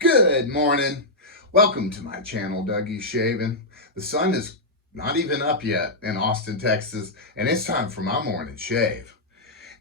Good morning. Welcome to my channel, Dougie'shavin. The sun is not even up yet in Austin, Texas, and it's time for my morning shave.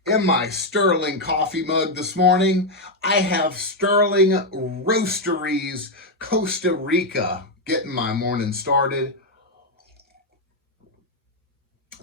In my Sterling coffee mug this morning, I have Sterling Roasteries Costa Rica getting my morning started.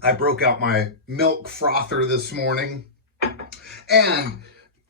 I broke out my milk frother this morning, and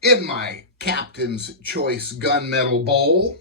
in my Captain's Choice gunmetal bowl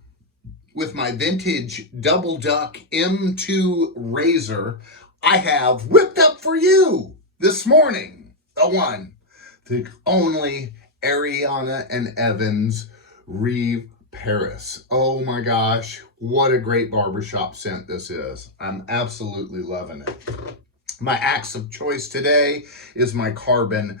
with my vintage Double Duck M2 razor, I have whipped up for you this morning the only Ariana and Evans Rive Paris. Oh my gosh, what a great barbershop scent this is. I'm absolutely loving it. My axe of choice today is my Carbon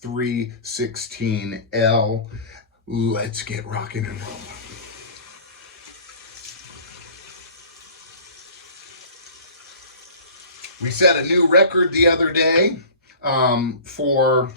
316L. Let's get rocking and rolling. We set a new record the other day for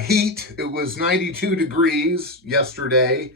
heat. It was 92 degrees yesterday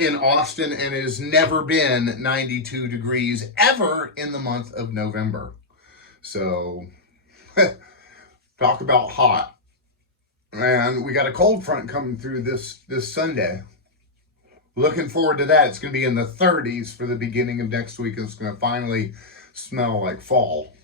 in Austin, and it has never been 92 degrees ever in the month of November. So talk about hot. And we got a cold front coming through this Sunday. Looking forward to that. It's going to be in the 30s for the beginning of next week, and it's going to finally smell like fall.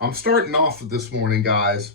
I'm starting off with this morning, guys.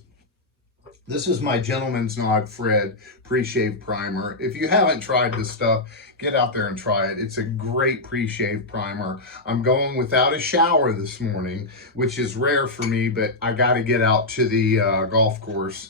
This is my Gentleman's Nog Fred pre-shave primer. If you haven't tried this stuff, get out there and try it. It's a great pre-shave primer. I'm going without a shower this morning, which is rare for me, but I got to get out to the golf course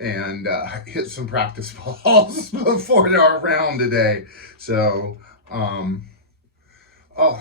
and hit some practice balls before our round today. So, oh,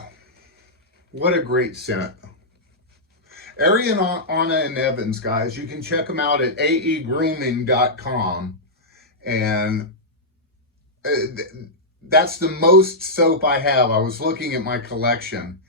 what a great scent. Ariana and Evans, guys, you can check them out at aegrooming.com, and that's the most soap I have. I was looking at my collection,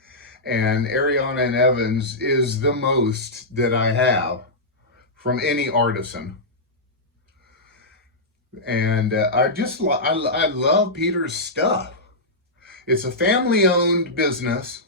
and Ariana and Evans is the most that I have from any artisan. And I love Peter's stuff. It's a family-owned business,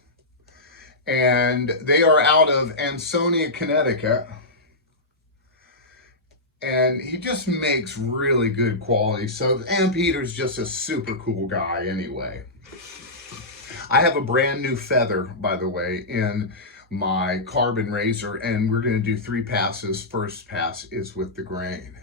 and they are out of Ansonia, Connecticut. And he just makes really good quality soaps. And Peter's just a super cool guy anyway. I have a brand new feather, by the way, in my carbon razor, and we're going to do 3 passes. First pass is with the grain.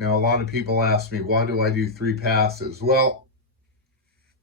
Now, a lot of people ask me, why do I do 3 passes? Well,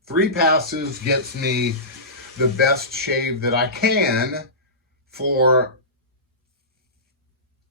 3 passes gets me the best shave that I can for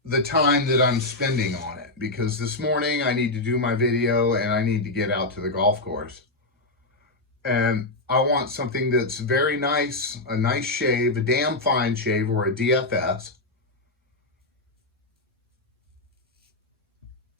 the time that I'm spending on it. Because this morning I need to do my video and I need to get out to the golf course. And I want something that's very nice, a nice shave, a damn fine shave, or a DFS,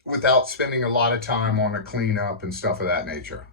without spending a lot of time on a cleanup and stuff of that nature.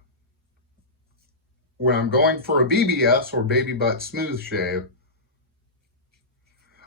When I'm going for a BBS, or baby butt smooth shave,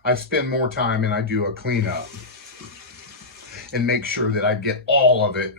I spend more time and I do a cleanup and make sure that I get all of it.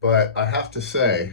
But I have to say,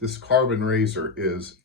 this carbon razor is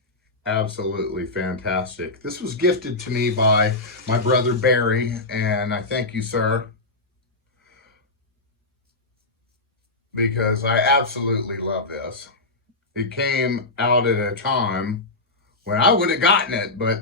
absolutely fantastic. This was gifted to me by my brother Barry, and I thank you, sir, because I absolutely love this. It came out at a time when I would have gotten it, but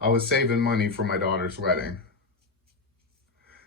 I was saving money for my daughter's wedding,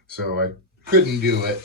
so I couldn't do it.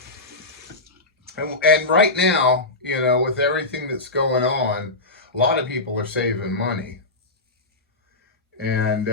And right now, you know, with everything that's going on, a lot of people are saving money. And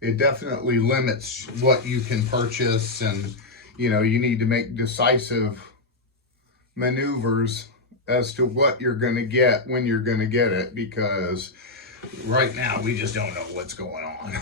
it definitely limits what you can purchase, and, you know, you need to make decisive maneuvers as to what you're going to get when you're going to get it, because right now we just don't know what's going on.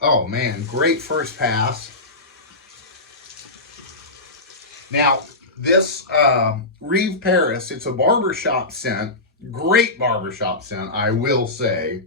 Oh man, great first pass. Now, this Rive Paris, it's a barbershop scent. Great barbershop scent, I will say.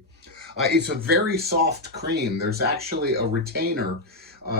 It's a very soft cream. There's actually a retainer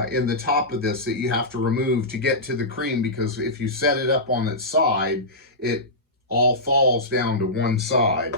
in the top of this that you have to remove to get to the cream, because if you set it up on its side, it all falls down to one side,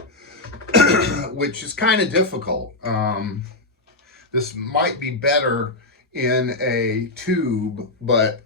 which is kind of difficult. This might be better in a tube, but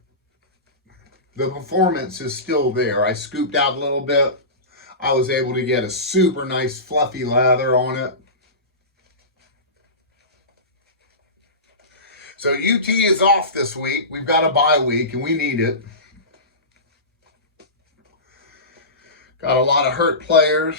the performance is still there. I scooped out a little bit. I was able to get a super nice fluffy lather on it. So UT is off this week. We've got a bye week and we need it. Got a lot of hurt players,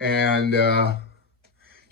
and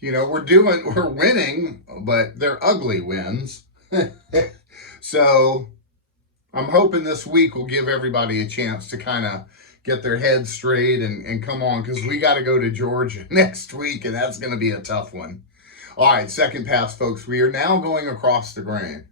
you know, we're winning, but they're ugly wins. So I'm hoping this week will give everybody a chance to kind of get their heads straight and come on, because we got to go to Georgia next week, and that's going to be a tough one. All right, second pass, folks. We are now going across the grain.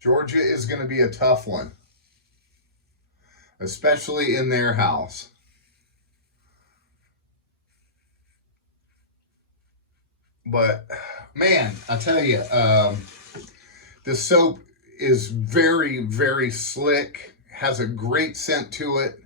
Georgia is going to be a tough one, especially in their house. But, man, I tell you, the soap is very, very slick, has a great scent to it,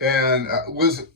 and was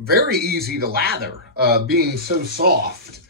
very easy to lather, being so soft.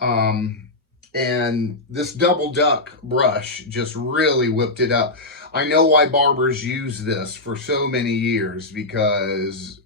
And this double duck brush just really whipped it up. I know why barbers use this for so many years, because,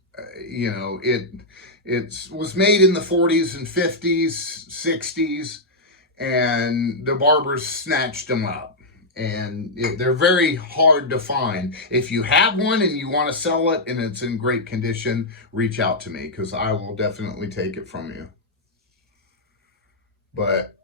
you know, it was made in the 40s and 50s, 60s, and the barbers snatched them up. And they're very hard to find. If you have one and you want to sell it and it's in great condition, reach out to me, because I will definitely take it from you. But,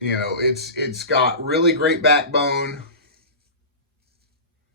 you know, it's got really great backbone,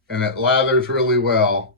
and it lathers really well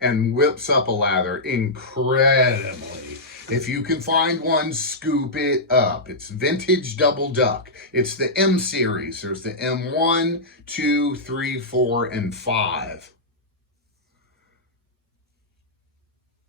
and whips up a lather incredibly. If you can find one, scoop it up. It's vintage double duck. It's the M series. There's the M1, 2, 3, 4, and 5.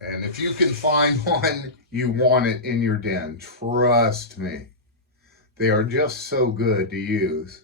And if you can find one, you want it in your den. Trust me. They are just so good to use.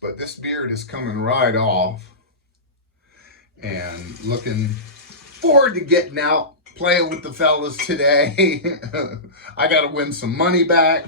But this beard is coming right off. And looking forward to getting out, playing with the fellas today. I got to win some money back.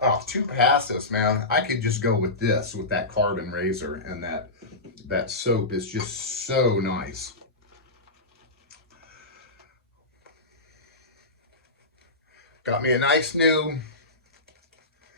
Oh, 2 passes, man. I could just go with this, with that carbon razor, and that soap is just so nice. Got me a nice new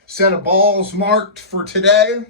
set of balls marked for today.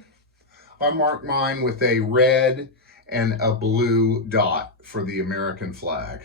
I marked mine with a red and a blue dot for the American flag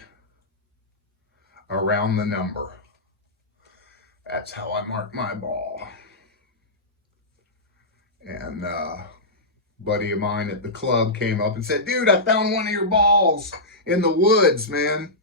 around the number. That's how I mark my ball. And a buddy of mine at the club came up and said, "Dude, I found one of your balls in the woods, man."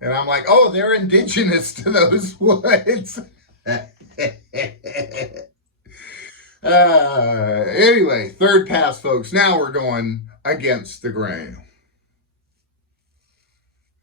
And I'm like, "Oh, they're indigenous to those woods." Anyway, third pass, folks. Now we're going against the grain.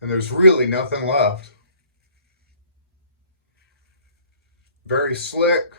And there's really nothing left. Very slick.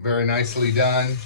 Very nicely done.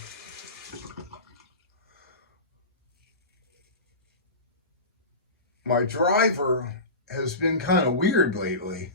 My driver has been kind of weird lately.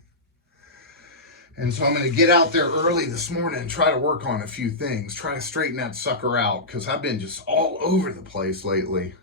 And so I'm going to get out there early this morning and try to work on a few things. Try to straighten that sucker out, because I've been just all over the place lately.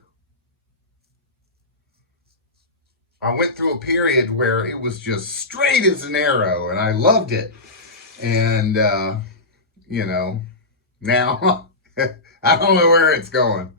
I went through a period where it was just straight as an arrow, and I loved it. And, you know, now I don't know where it's going.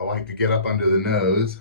I like to get up under the nose,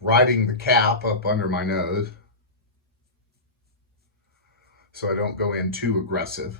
riding the cap up under my nose so I don't go in too aggressive.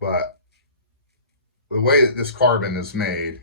But the way that this carbon is made,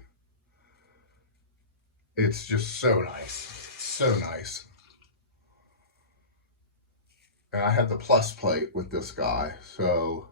it's just so nice. So nice. And I have the plus plate with this guy, so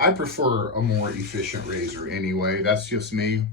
I prefer a more efficient razor anyway. That's just me.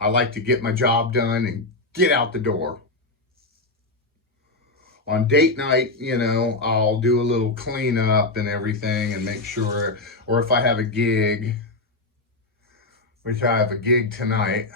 I like to get my job done and get out the door. On date night, you know, I'll do a little cleanup and everything and make sure, or if I have a gig, which I have a gig tonight,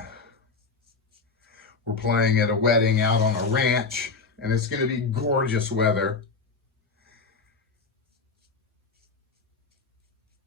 we're playing at a wedding out on a ranch and it's going to be gorgeous weather.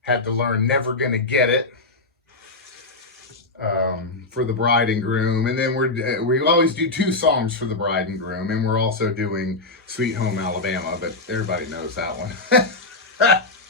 Had to learn Never Gonna Get It for the bride and groom. And then we always do 2 songs for the bride and groom. And we're also doing Sweet Home Alabama, but everybody knows that one.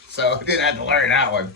So I didn't have to learn that one.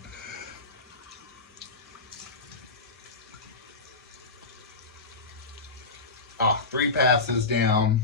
Ah, 3 passes down.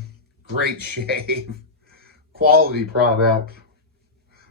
Great shave. Quality product.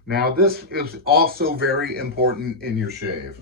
Now, this is also very important in your shave.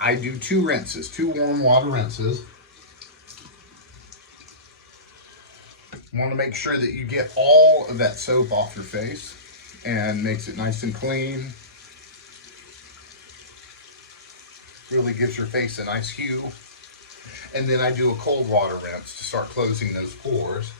I do 2 rinses, 2 warm water rinses. You want to make sure that you get all of that soap off your face and makes it nice and clean. Really gives your face a nice hue. And then I do a cold water rinse to start closing those pores.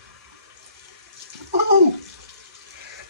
Whoa!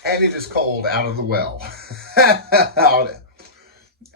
And it is cold out of the well.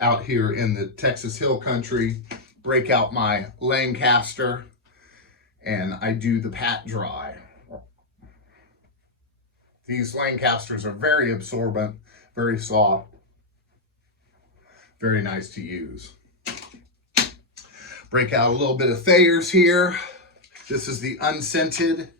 out here in the Texas Hill Country. Break out my Lancaster and I do the pat dry. These Lancasters are very absorbent, very soft, very nice to use. Break out a little bit of Thayers here. This is the unscented.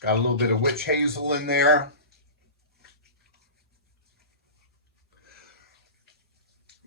Got a little bit of witch hazel in there.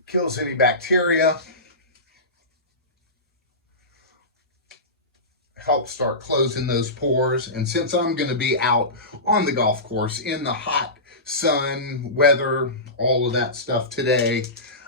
Kills any bacteria. Helps start closing those pores. And since I'm going to be out on the golf course in the hot sun, weather, all of that stuff today,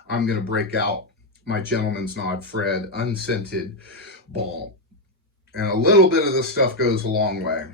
I'm going to break out my Gentleman's Nod Fred unscented balm. And a little bit of this stuff goes a long way.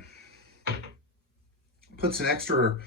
Puts an extra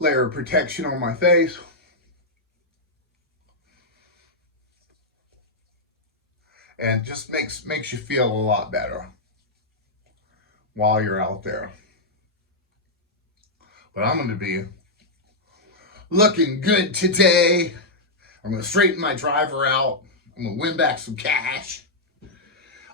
layer of protection on my face. And just makes you feel a lot better while you're out there. But I'm going to be looking good today. I'm going to straighten my driver out. I'm going to win back some cash.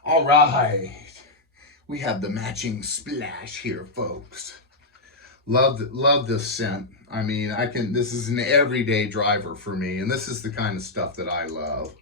All right. We have the matching splash here, folks. Love this scent. I mean, this is an everyday driver for me, and this is the kind of stuff that I love.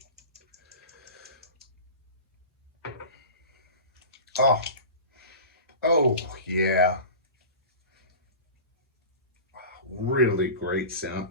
Oh, yeah. Really great scent.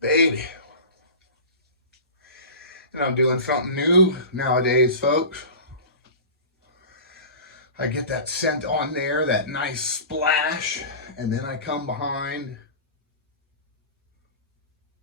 Baby. And I'm doing something new nowadays, folks. I get that scent on there, that nice splash, and then I come behind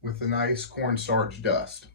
with the nice cornstarch dust.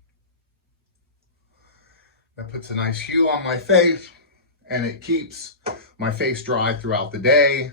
That puts a nice hue on my face, and it keeps my face dry throughout the day.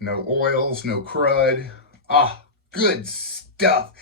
No oils, no crud. Good stuff.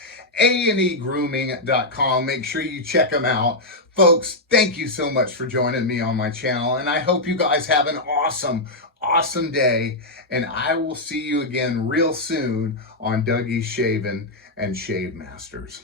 ANEgrooming.com. Make sure you check them out. Folks, thank you so much for joining me on my channel, and I hope you guys have an awesome day, and I will see you again real soon on Dougie's Shavin' and Shave Masters.